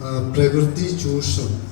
പ്രകൃതി ചൂഷണം.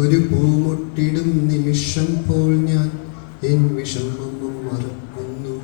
ഒരു പൂമൊട്ടിടും നിമിഷം പോൽ ഞാൻ എൻ വിഷമം മറക്കുന്നു.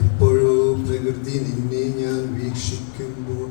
എപ്പോഴോ പ്രകൃതി നിന്നെ ഞാൻ വീക്ഷിക്കുമ്പോൾ,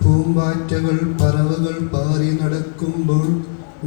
പൂമ്പാറ്റകൾ പറവകൾ പാറി നടക്കുമ്പോൾ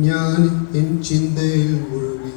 ഞാൻ എൻ ചിന്തയിൽ മുഴുകി.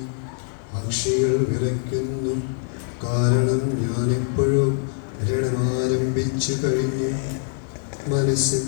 പക്ഷികൾ വിറയ്ക്കുന്നു, കാരണം ഞാൻ എപ്പോഴോ രണമാരംഭിച്ചു കഴിഞ്ഞു. മനസ്സിൽ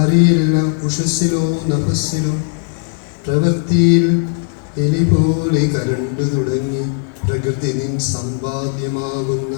അറിയില്ല, ഉഷസ്സിലോ നഭസ്സിലോ പ്രവൃത്തിയിൽ എലി പോലെ കരണ്ടു തുടങ്ങി. പ്രകൃതി നിൻ സമ്പാദ്യമാകുന്ന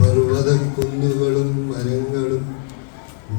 പർവ്വതക്കുന്നുകളും മരങ്ങളും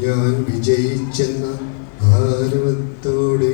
ഞാൻ വിജയിച്ചെന്ന ആരവത്തോടെ.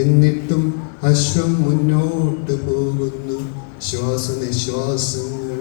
എന്നിട്ടും അശ്വം മുന്നോട്ട് പോകുന്നു. ശ്വാസനിശ്വാസങ്ങൾ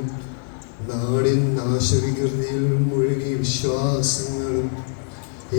നാടിൻ നാശവികൃതിയിൽ മുഴുകി. വിശ്വാസങ്ങളും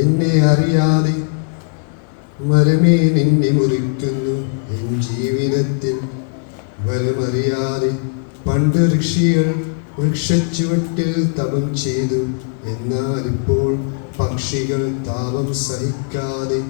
എന്നെ അറിയാതെ മരമേ നിന്നെ മുറിക്കുന്നു. എൻ ജീവിതത്തിൽ ബലമറിയാതെ പണ്ട് ഋഷികൾ വൃക്ഷച്ചുവട്ടിൽ തപം ചെയ്തു. എന്നാൽ ഇപ്പോൾ പക്ഷികൾ താപം സഹിക്കാതെ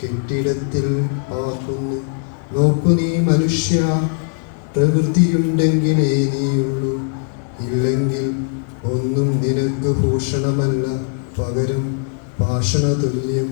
കെട്ടിടത്തിൽ പാർക്കുന്നു. നോക്കു നീ മനുഷ്യ, പ്രകൃതിയുണ്ടെങ്കിലേ നീയുള്ളൂ. ഇല്ലെങ്കിൽ ഒന്നും നിനക്ക് ഭൂഷണമല്ല, പകരം ഭാഷണതുല്യം.